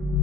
Updated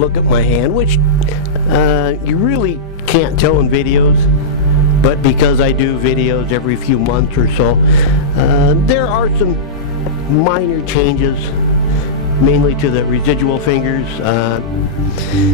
look at my hand, which you really can't tell in videos, but because I do videos every few months or so, there are some minor changes, mainly to the residual fingers.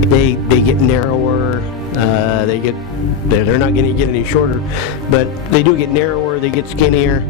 They get narrower. They're not going to get any shorter, but they do get narrower. They get skinnier.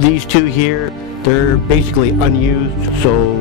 These two here, they're basically unused, so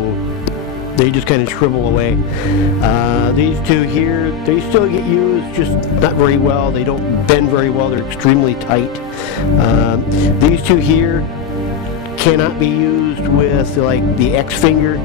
they just kind of shrivel away. These two here, they still get used, just not very well. They don't bend very well. They're extremely tight. These two here cannot be used with like the X finger.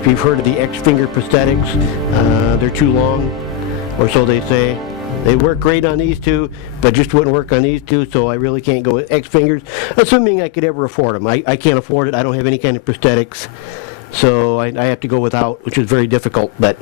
If you've heard of the X finger prosthetics, they're too long, or so they say. They work great on these two, but just wouldn't work on these two, so I really can't go with X fingers, assuming I could ever afford them. I can't afford it. I don't have any kind of prosthetics, so I have to go without, which is very difficult. But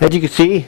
as you can see,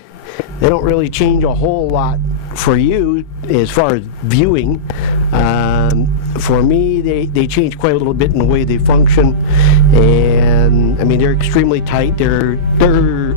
they don't really change a whole lot for you as far as viewing. For me, they change quite a little bit in the way they function, and I mean they're extremely tight. They're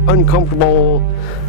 uncomfortable.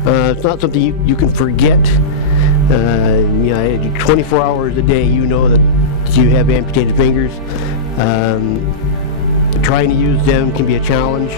It's not something you can forget. 24 hours a day, you know that you have amputated fingers. Trying to use them can be a challenge.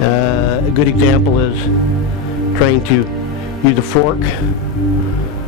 A good example is trying to use a fork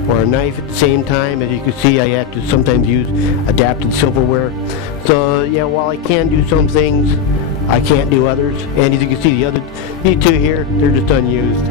or a knife at the same time. As you can see, I have to sometimes use adapted silverware. So yeah, while I can do some things, I can't do others. And as you can see, these two here, they're just unused.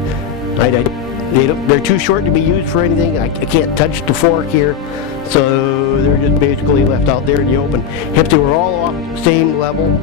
They're too short to be used for anything. I can't touch the fork here, so they're just basically left out there in the open. If they were all off the same level,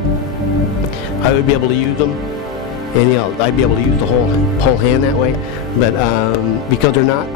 I would be able to use them, and I'd be able to use the whole hand that way. But because they're not,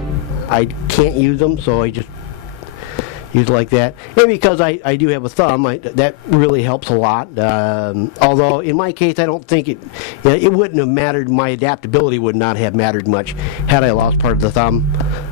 I can't use them, so I just use it like that. And because I do have a thumb, that really helps a lot. Although in my case, I don't think it wouldn't have mattered. My adaptability would not have mattered much had I lost part of the thumb.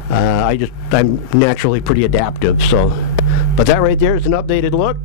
I'm naturally pretty adaptive. So, but that right there is an updated look.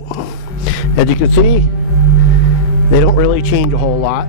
As you can see, they don't really change a whole lot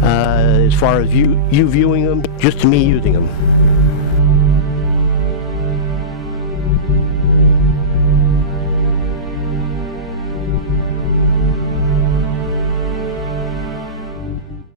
as far as you viewing them, just to me using them.